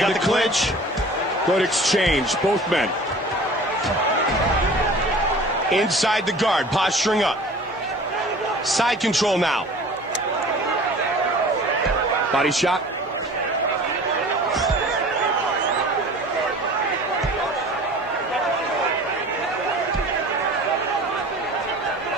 In the clinch. Good exchange, both men. Inside the guard, posturing up. Side control now. Body shot.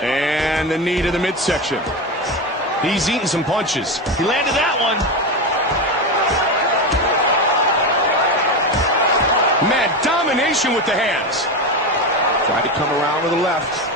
And the knee to the midsection. He's eating some punches. He landed that one. Man, domination with the hands. Tried to come around to the left.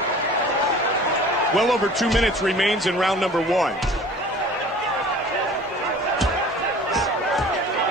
Well over 2 minutes remains in round number 1.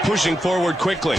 Pushing forward quickly.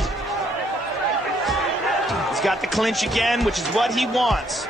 He's got the clinch again, which is what he wants.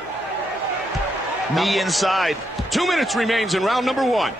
Knee inside. 2 minutes remains in round number 1.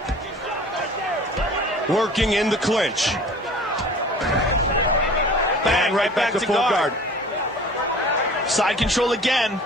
Working in the clinch. Bang, right back to full guard. Side control again.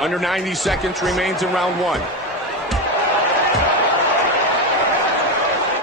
Under 90 seconds remains in round 1.